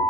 Hi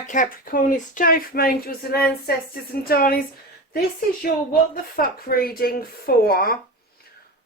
Capricorn, it's Jo from Angels and Ancestors, and darlings, this is your what the fuck reading for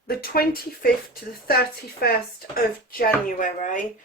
the 25th to the 31st of January.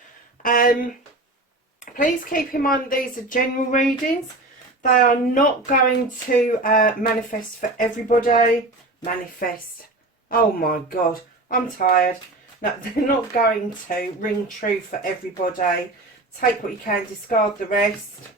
Please keep in mind these are general readings. They are not going to manifest for everybody. Manifest. Oh my god, I'm tired. No, they're not going to ring true for everybody. Take what you can, discard the rest.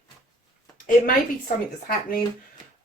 It may be something that's happening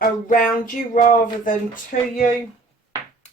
around you rather than to you.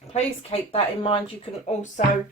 Please keep that in mind. You can also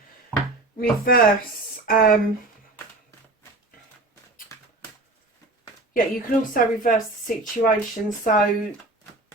reverse. You can also reverse the situation. So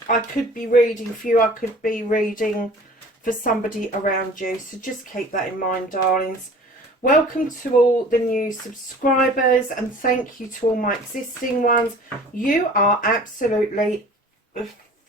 I could be reading for you. I could be reading for somebody around you. So just keep that in mind, darlings. Welcome to all the new subscribers, and thank you to all my existing ones. You are absolutely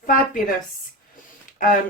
fabulous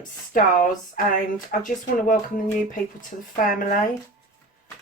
stars, and I just want to welcome the new people to the family.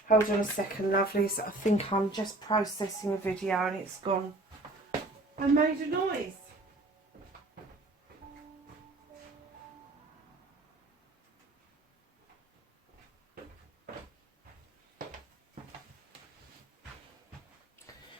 Hold on a second, lovelies. I think I'm just processing a video and it's gone and made a noise.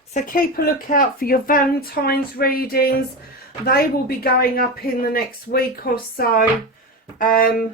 So keep a lookout for your Valentine's readings. They will be going up in the next week or so. They're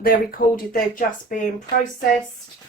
recorded, they're just being processed.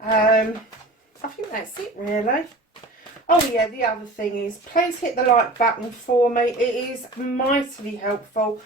I think that's it really. Oh yeah, the other thing is, please hit the like button for me. It is mightily helpful.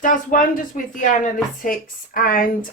Does wonders with the analytics, and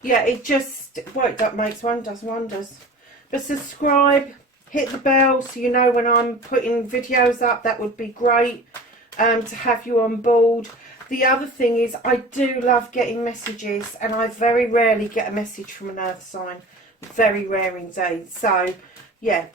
yeah, it just, well, that makes does wonders. But subscribe, hit the bell so you know when I'm putting videos up. That would be great to have you on board. The other thing is, I do love getting messages, and I very rarely get a message from an earth sign. Very rare indeed. So, yeah,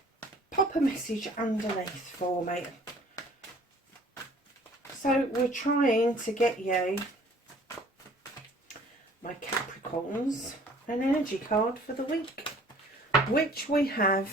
pop a message underneath for me. So, we're trying to get you, my Capricorns, an energy card for the week, which we have.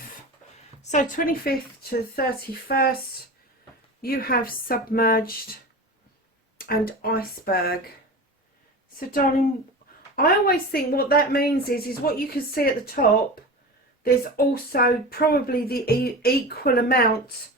So 25th to 31st, you have submerged and iceberg. So darling, I always think what that means is what you can see at the top, there's also probably the equal amount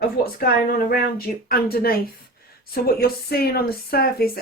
of what's going on around you underneath. So what you're seeing on the surface,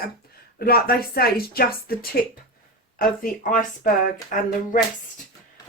like they say, is just the tip of the iceberg, and the rest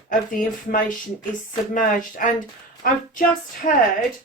of the information is submerged. And I've just heard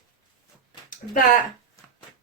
that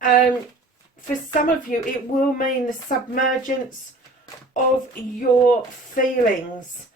for some of you it will mean the submergence of your feelings.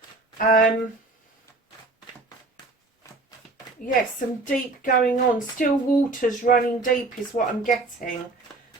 Yes, some deep going on. Still waters running deep is what I'm getting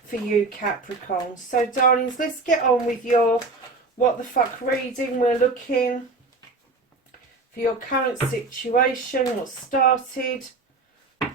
for you Capricorns. So darlings, let's get on with your what the fuck reading. We're looking for your current situation, what started,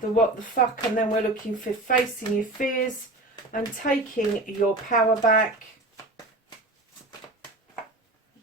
the what the fuck, and then we're looking for facing your fears and taking your power back.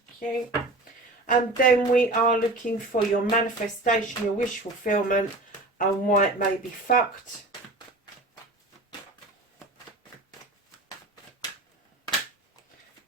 Okay. And then we are looking for your manifestation, your wish fulfillment, and why it may be fucked.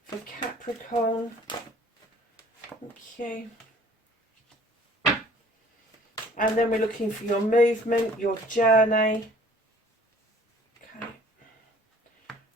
For Capricorn. Okay. And then we're looking for your movement, your journey. Okay.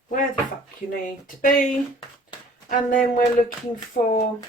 Where the fuck you need to be. And then we're looking for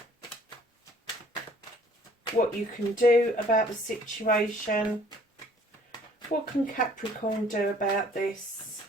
what you can do about the situation. What can Capricorn do about this?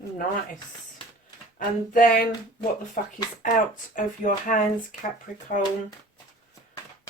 Nice. And then what the fuck is out of your hands, Capricorn?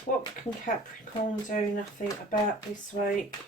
What can Capricorn do nothing about this week?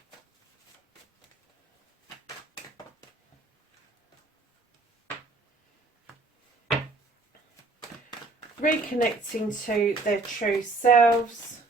Reconnecting to their true selves.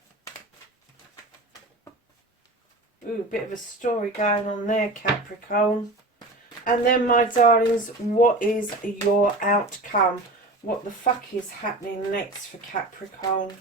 Ooh, a bit of a story going on there, Capricorn. And then, my darlings, what is your outcome? What the fuck is happening next for Capricorn?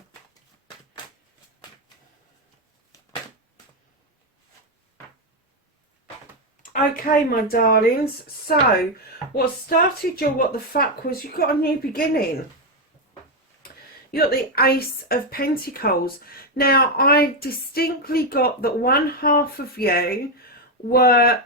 Okay, my darlings. So, what started your what the fuck was you got a new beginning. You got the Ace of Pentacles. Now, I distinctly got that one half of you were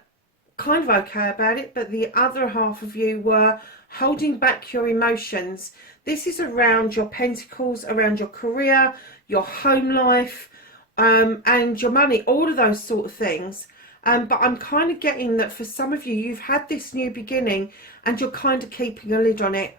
kind of okay about it, but the other half of you were holding back your emotions. This is around your pentacles, around your career, your home life, and your money, all of those sort of things. But I'm kind of getting that for some of you, you've had this new beginning and you're kind of keeping a lid on it.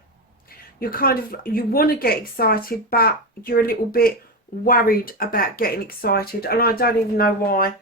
You're kind of, you want to get excited, but you're a little bit worried about getting excited, and I don't even know why.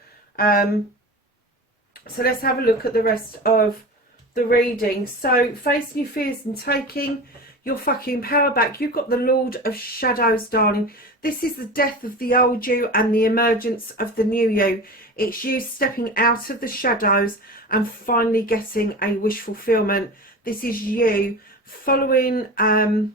So let's have a look at the rest of the reading. So, facing your fears and taking your fucking power back. You've got the Lord of Shadows, darling. This is the death of the old you and the emergence of the new you. It's you stepping out of the shadows and finally getting a wish fulfillment. This is you following in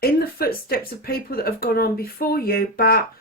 the footsteps of people that have gone on before you, but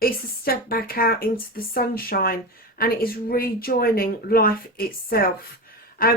it's a step back out into the sunshine, and it is rejoining life itself.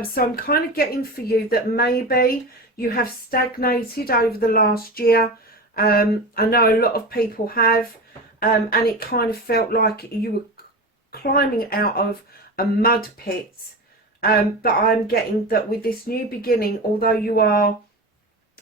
So I'm kind of getting for you that maybe you have stagnated over the last year. I know a lot of people have, and it kind of felt like you were climbing out of a mud pit. But I'm getting that with this new beginning, although you are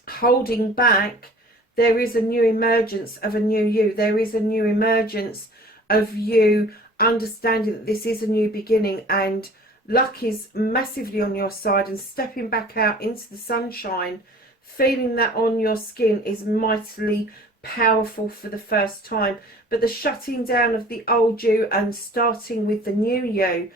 holding back, there is a new emergence of a new you. There is a new emergence of you understanding that this is a new beginning, and luck is massively on your side, and stepping back out into the sunshine, feeling that on your skin is mightily powerful for the first time. But the shutting down of the old you and starting with the new you,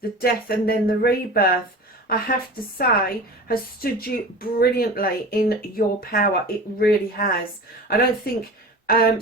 the death and then the rebirth, I have to say, has stood you brilliantly in your power. It really has. I don't think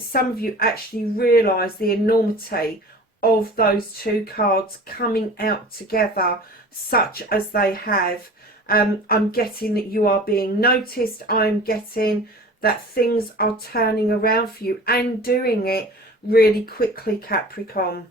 some of you actually realise the enormity of those two cards coming out together such as they have. I'm getting that you are being noticed. I'm getting that things are turning around for you and doing it really quickly, Capricorn.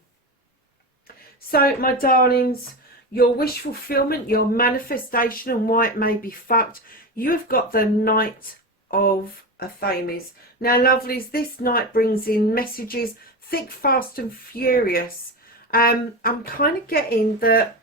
So, my darlings, your wish fulfillment, your manifestation, and why it may be fucked, you have got the Knight of Athames. Now, lovelies, this knight brings in messages thick, fast and furious. I'm kind of getting that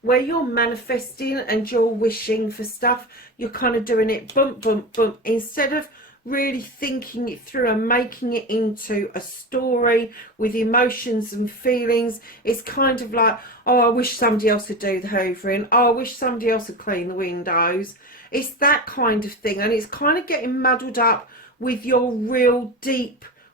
where you're manifesting and you're wishing for stuff, you're kind of doing it bump, bump, bump, instead of really thinking it through and making it into a story with emotions and feelings. It's kind of like, oh, I wish somebody else would do the hoovering. Oh, I wish somebody else would clean the windows. It's that kind of thing, and it's kind of getting muddled up with your real deep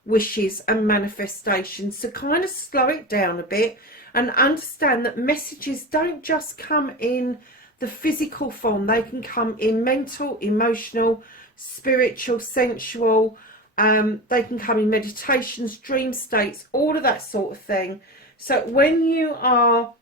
wishes and manifestations. So kind of slow it down a bit and understand that messages don't just come in the physical form. They can come in mental, emotional, spiritual, sensual. They can come in meditations, dream states, all of that sort of thing. So when you are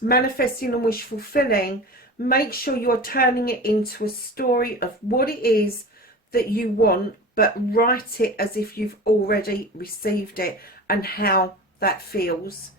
manifesting and wish fulfilling, make sure you're turning it into a story of what it is that you want, but write it as if you've already received it and how that feels.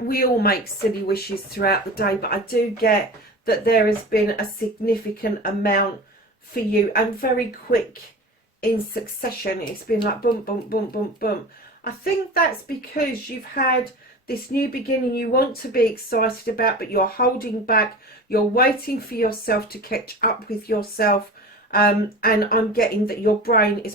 We all make silly wishes throughout the day, but I do get that there has been a significant amount for you, and very quick in succession. It's been like bump, bump, bump, bump, bump. I think that's because you've had this new beginning you want to be excited about, but you're holding back. You're waiting for yourself to catch up with yourself. And I'm getting that your brain is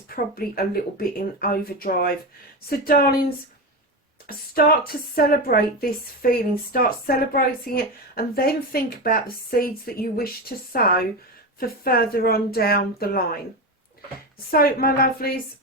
probably a little bit in overdrive. So, darlings, start to celebrate this feeling. Start celebrating it, and then think about the seeds that you wish to sow for further on down the line. So, my lovelies,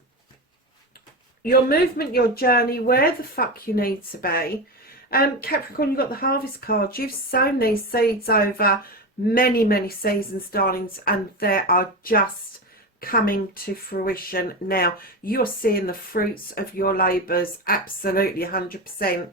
your movement, your journey, where the fuck you need to be. Capricorn, you've got the harvest card. You've sown these seeds over many, many seasons, darlings, and they are just coming to fruition now. You're seeing the fruits of your labours, absolutely 100%.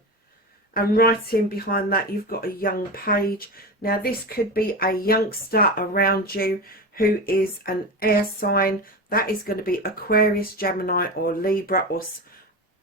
And right in behind that, you've got a young page. Now, this could be a youngster around you who is an air sign. That is going to be Aquarius, Gemini, or Libra,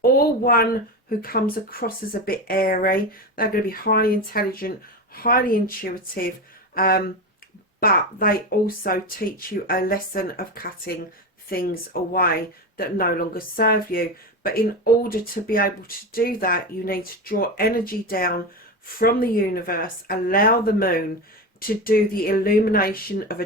or one who comes across as a bit airy. They're going to be highly intelligent, highly intuitive, but they also teach you a lesson of cutting things away that no longer serve you. But in order to be able to do that, you need to draw energy down from the universe, allow the moon to do the illumination of a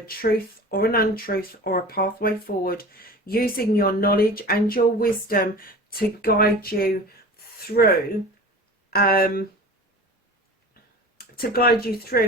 truth or an untruth or a pathway forward, using your knowledge and your wisdom to guide you through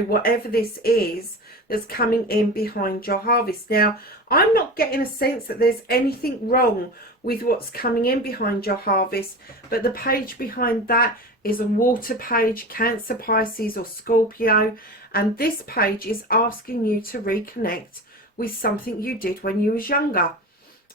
whatever this is that's coming in behind your harvest. Now, I'm not getting a sense that there's anything wrong with what's coming in behind your harvest, but the page behind that is a water page, Cancer, Pisces, or Scorpio, and this page is asking you to reconnect with something you did when you was younger.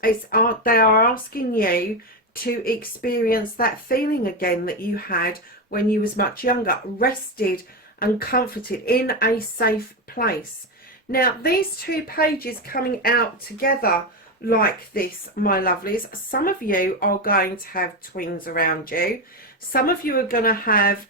They are asking you to experience that feeling again that you had when you was much younger, rested and comforted in a safe place. Now, these two pages coming out together like this, my lovelies, some of you are going to have twins around you. Some of you are going to have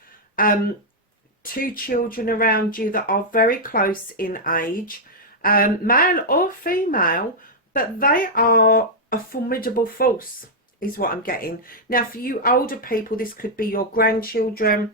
two children around you that are very close in age, male or female, but they are a formidable force, is what I'm getting. Now, for you older people, this could be your grandchildren,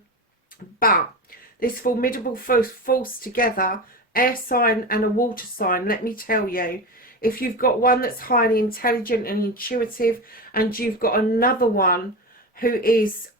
but this formidable force together, air sign and a water sign, let me tell you, if you've got one that's highly intelligent and intuitive, and you've got another one who is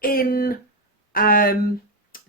in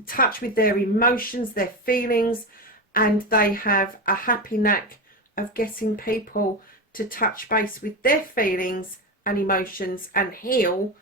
touch with their emotions, their feelings, and they have a happy knack of getting people to touch base with their feelings and emotions and heal,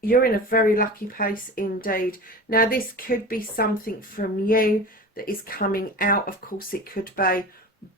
you're in a very lucky place indeed. Now, this could be something from you that is coming out. Of course it could be,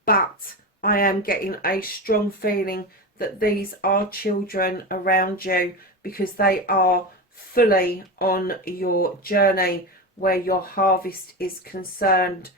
but I am getting a strong feeling that these are children around you, because they are fully on your journey where your harvest is concerned,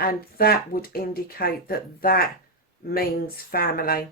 and that would indicate that that means family.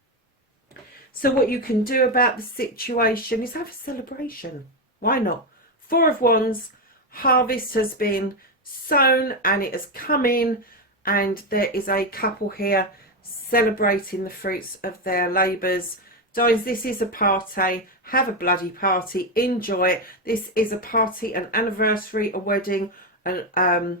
So what you can do about the situation is have a celebration. Why not? Four of Wands, harvest has been sown and it has come in, and there is a couple here celebrating the fruits of their labours. Guys, this is a party. Have a bloody party. Enjoy it. This is a party, an anniversary, a wedding, an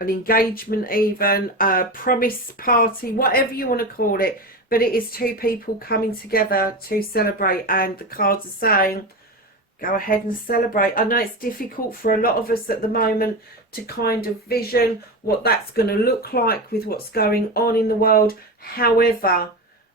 engagement even, a promise party, whatever you want to call it. But it is two people coming together to celebrate, and the cards are saying, go ahead and celebrate. I know it's difficult for a lot of us at the moment to kind of vision what that's going to look like with what's going on in the world. However,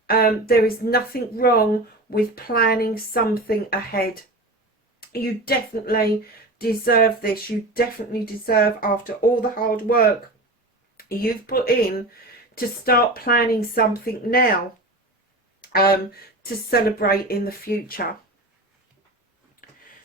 there is nothing wrong with planning something ahead. You definitely deserve this. You definitely deserve, after all the hard work you've put in, to start planning something now to celebrate in the future.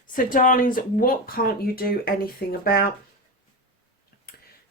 So, darlings, what can't you do anything about?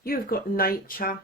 You've got nature.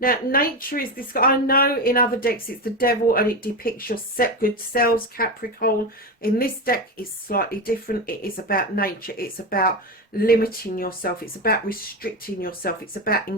Now, nature is this. I know in other decks it's the devil and it depicts your good selves, Capricorn. In this deck, it's slightly different. It is about nature. It's about limiting yourself. It's about restricting yourself. It's about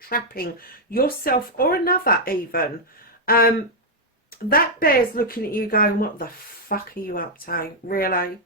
trapping yourself or another even. That bear's looking at you going, what the fuck are you up to? Really?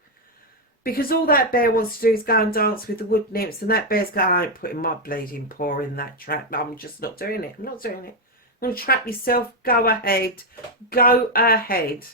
Because all that bear wants to do is go and dance with the wood nymphs, and that bear's going, I ain't putting my bleeding paw in that trap. I'm just not doing it. I'm not doing it. You want to trap yourself? Go ahead. Go ahead.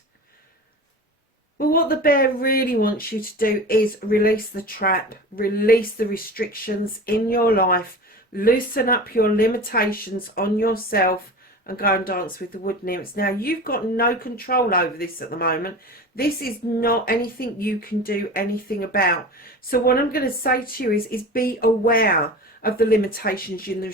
But what the bear really wants you to do is release the trap, release the restrictions in your life, loosen up your limitations on yourself, and go and dance with the wood nymphs. Now, you've got no control over this at the moment. This is not anything you can do anything about. So what I'm going to say to you is be aware of the limitations and the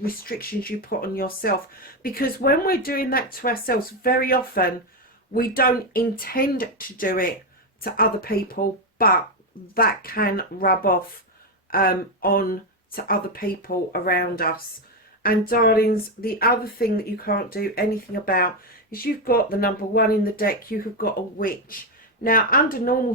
restrictions you put on yourself. Because when we're doing that to ourselves, very often we don't intend to do it to other people, but that can rub off on to other people around us. And darlings, the other thing that you can't do anything about is you've got the number 1 in the deck. You have got a witch. Now, under normal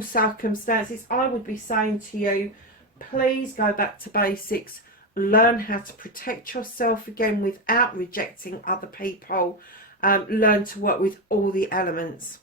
circumstances, I would be saying to you, please go back to basics. Learn how to protect yourself again without rejecting other people. Learn to work with all the elements.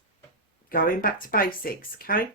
Going back to basics, okay?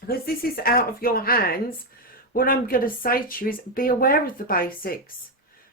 Because this is out of your hands. What I'm going to say to you is be aware of the basics.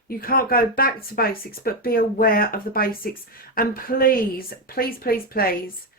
You can't go back to basics, but be aware of the basics. And please, please, please, please,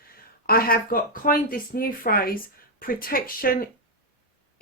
I have coined this new phrase, protection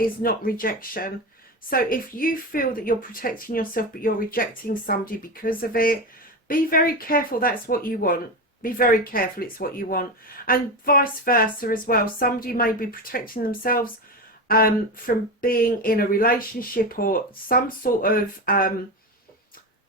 is not rejection. So if you feel that you're protecting yourself, but you're rejecting somebody because of it, be very careful that's what you want. Be very careful it's what you want. And vice versa as well. Somebody may be protecting themselves from being in a relationship or some sort of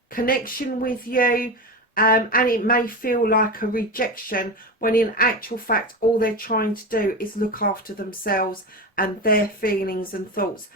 connection with you, and it may feel like a rejection, when in actual fact all they're trying to do is look after themselves and their feelings and thoughts.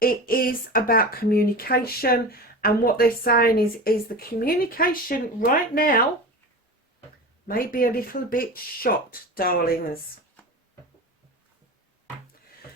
It is about communication, and what they're saying is the communication right now may be a little bit shot, darlings.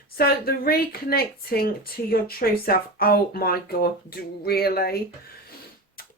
So the reconnecting to your true self, oh my God, really?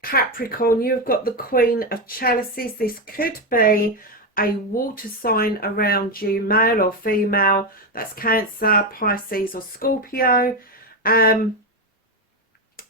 Capricorn, you've got the Queen of Chalices. This could be a water sign around you, male or female. That's Cancer, Pisces or Scorpio.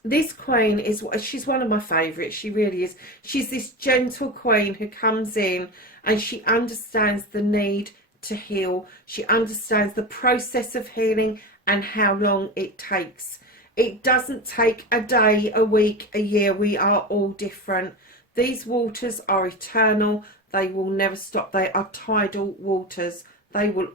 This Queen she's one of my favourites. She really is. She's this gentle Queen who comes in and she understands the need to heal. She understands the process of healing and how long it takes. It doesn't take a day, a week, a year. We are all different. These waters are eternal. They will never stop. They are tidal waters. They will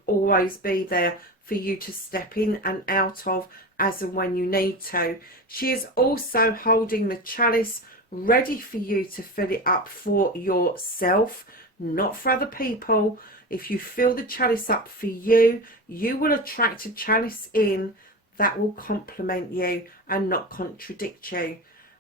always be there for you to step in and out of as and when you need to. She is also holding the chalice ready for you to fill it up for yourself, not for other people. If you fill the chalice up for you, you will attract a chalice in that will complement you and not contradict you.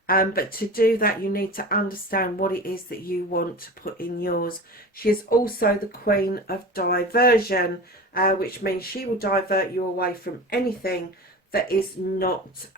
But to do that, you need to understand what it is that you want to put in yours. She is also the Queen of Diversion, which means she will divert you away from anything that is not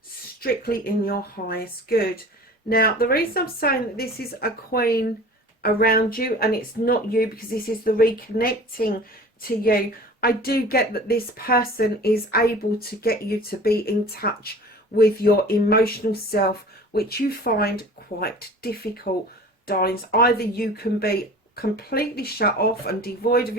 strictly in your highest good. Now, the reason I'm saying that this is a queen around you and it's not you, because this is the reconnecting to you, I do get that this person is able to get you to be in touch with your emotional self, which you find quite difficult, darlings. Either you can be completely shut off and devoid of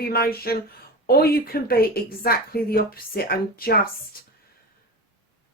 emotion, or you can be exactly the opposite and just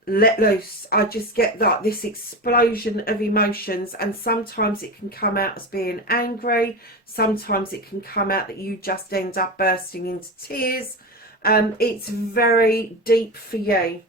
let loose. I just get that this explosion of emotions, and sometimes it can come out as being angry, sometimes it can come out that you just end up bursting into tears. It's very deep for you,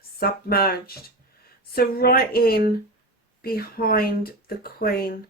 submerged. So right in behind the Queen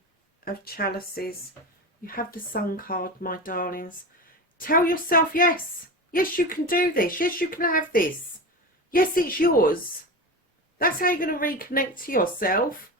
of Chalices, you have the Sun card, my darlings. Tell yourself, yes, you can do this, yes, you can have this. Yes, it's yours. That's how you're going to reconnect to yourself.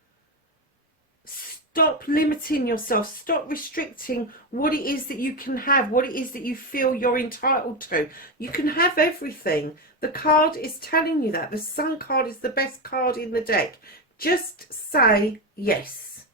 Stop limiting yourself. Stop restricting what it is that you can have, what it is that you feel you're entitled to. You can have everything. The card is telling you that. The Sun card is the best card in the deck. Just say yes.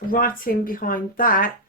Right in behind that,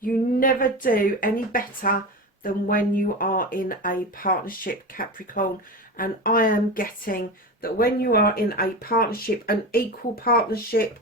you never do any better than when you are in a partnership, Capricorn. And I am getting that when you are in a partnership, an equal partnership,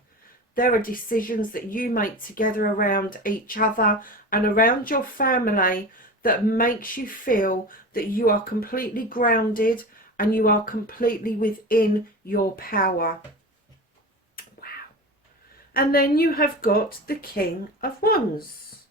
there are decisions that you make together around each other and around your family that makes you feel that you are completely grounded and you are completely within your power. Wow. And then you have got the King of Wands.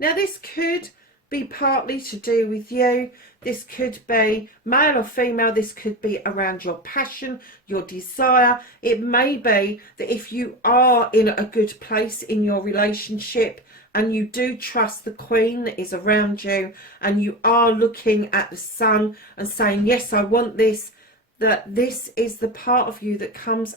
Now this could be partly to do with you. This could be male or female. This could be around your passion, your desire. It may be that if you are in a good place in your relationship and you do trust the Queen that is around you, and you are looking at the sun and saying, yes, I want this, that this is the part of you that comes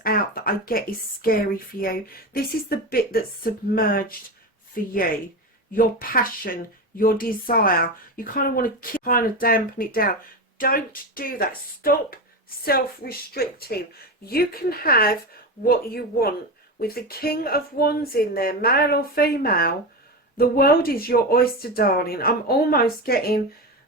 out that I get is scary for you. This is the bit that's submerged for you. Your passion, your desire. You kind of want to kind of dampen it down. Don't do that. Stop self-restricting. You can have what you want. With the King of Wands in there, male or female, the world is your oyster, darling. I'm almost getting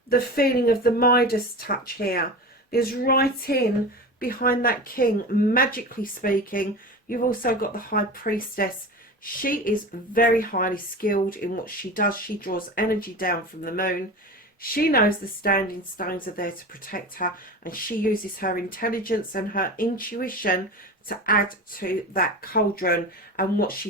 the feeling of the Midas touch here. There's right in behind that king, magically speaking. You've also got the High Priestess. She is very highly skilled in what she does. She draws energy down from the moon. She knows the standing stones are there to protect her, and she uses her intelligence and her intuition to add to that cauldron. And what she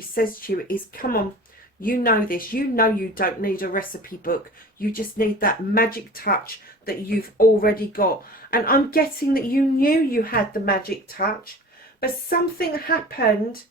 says to you is, come on, you know this. You know you don't need a recipe book. You just need that magic touch that you've already got. And I'm getting that you knew you had the magic touch, but something happened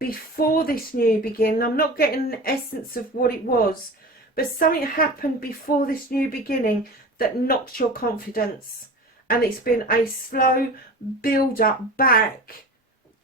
before this new beginning. I'm not getting the essence of what it was, but something happened before this new beginning that knocked your confidence. And it's been a slow build up back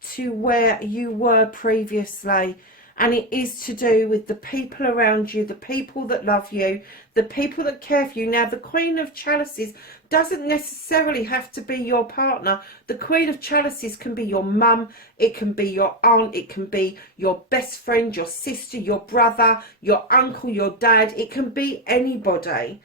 to where you were previously. And it is to do with the people around you, the people that love you, the people that care for you. Now, the Queen of Chalices doesn't necessarily have to be your partner. The Queen of Chalices can be your mum, it can be your aunt, it can be your best friend, your sister, your brother, your uncle, your dad. It can be anybody.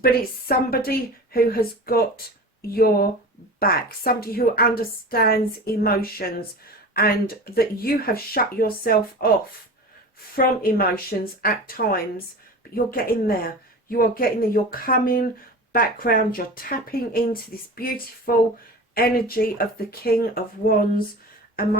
But it's somebody who has got your back, somebody who understands emotions, and that you have shut yourself off from emotions at times, but you're getting there. You are getting there. You're coming back round. You're tapping into this beautiful energy of the King of Wands. And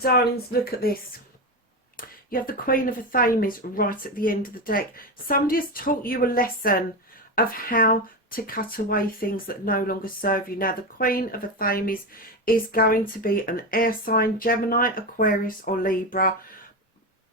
darlings, look at this. You have the Queen of Athames right at the end of the deck. Somebody has taught you a lesson of how to cut away things that no longer serve you. Now, the Queen of Athames is going to be an air sign, Gemini, Aquarius or Libra.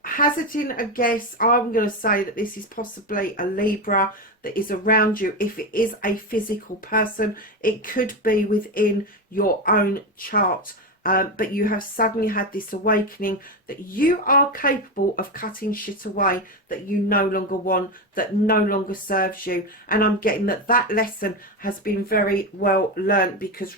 Hazarding a guess, I'm going to say that this is possibly a Libra that is around you. If it is a physical person, it could be within your own chart. But you have suddenly had this awakening that you are capable of cutting shit away that you no longer want, that no longer serves you. And I'm getting that that lesson has been very well learnt, because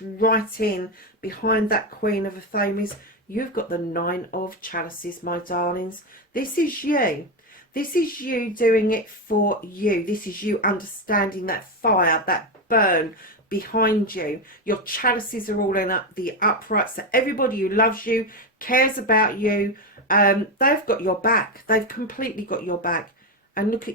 right in behind that Queen of Athames, you've got the Nine of Chalices, my darlings. This is you. This is you doing it for you. This is you understanding that fire, that burn behind you. Your chalices are all in the upright, so everybody who loves you, cares about you, they've got your back. They've completely got your back. And look at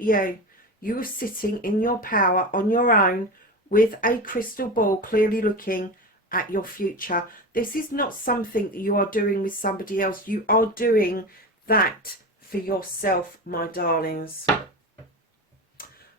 you. You are sitting in your power on your own with a crystal ball, clearly looking at your future. This is not something that you are doing with somebody else. You are doing that for yourself, my darlings.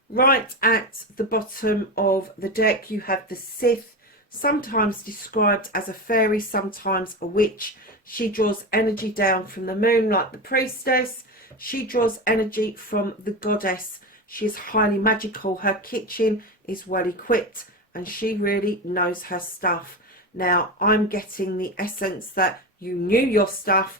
Right at the bottom of the deck, you have the Sith, sometimes described as a fairy, sometimes a witch. She draws energy down from the moon like the priestess. She draws energy from the goddess. She is highly magical. Her kitchen is well equipped, and she really knows her stuff. Now, I'm getting the essence that you knew your stuff,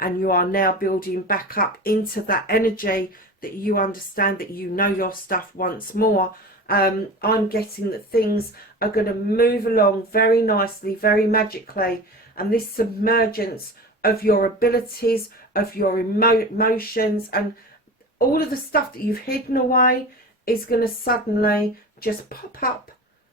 and you are now building back up into that energy that you understand that you know your stuff once more. I'm getting that things are going to move along very nicely, very magically, and this submergence of your abilities, of your emotions, and all of the stuff that you've hidden away is going to suddenly just pop up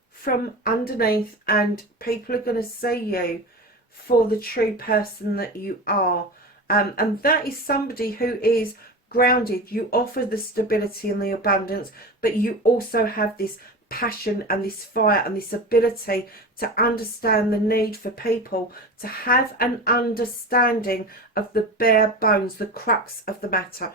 from underneath, and people are going to see you for the true person that you are. And that is somebody who is grounded. You offer the stability and the abundance, but you also have this passion and this fire and this ability to understand the need for people to have an understanding of the bare bones, the crux of the matter,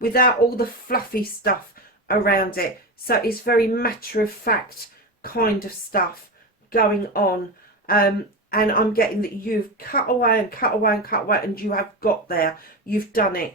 without all the fluffy stuff around it. So it's very matter of fact kind of stuff going on. And I'm getting that you've cut away and cut away and cut away, and you have got there. You've done it.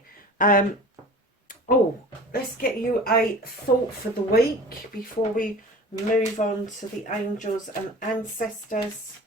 Oh, let's get you a thought for the week before we move on to the angels and ancestors.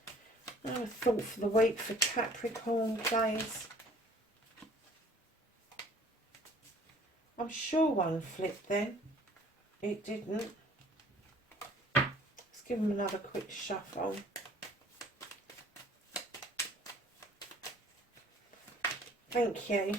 A thought for the week for Capricorn, please. I'm sure one flipped then. It didn't. Let's give them another quick shuffle. Thank you.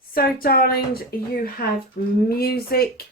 So, darlings, you have music,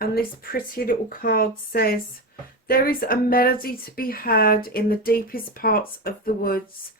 and this pretty little card says, there is a melody to be heard in the deepest parts of the woods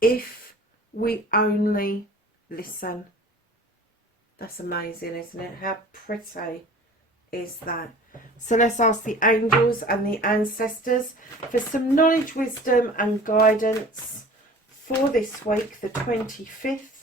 if we only listen. That's amazing, isn't it? How pretty is that? So let's ask the angels and the ancestors for some knowledge, wisdom and guidance for this week, the 25th.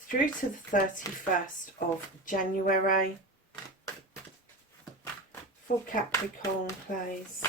Through to the 31st of January for Capricorn, please.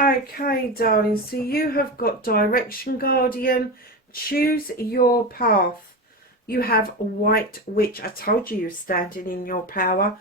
Okay, darling, so you have got direction, guardian. Choose your path. You have white witch. I told you you're standing in your power.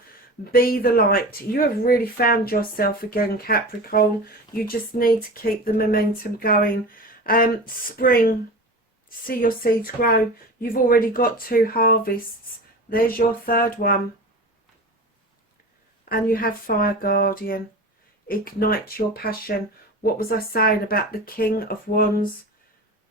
Be the light. You have really found yourself again, Capricorn. You just need to keep the momentum going. Spring, see your seeds grow. You've already got 2 harvests. There's your 3rd one. And you have fire, guardian. Ignite your passion. What was I saying about the King of Wands?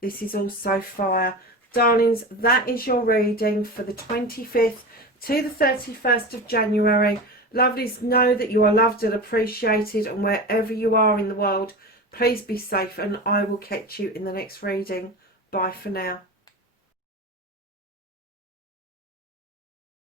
This is also fire. Darlings, that is your reading for the 25th to the 31st of January. Lovelies, know that you are loved and appreciated, and wherever you are in the world, please be safe, and I will catch you in the next reading. Bye for now.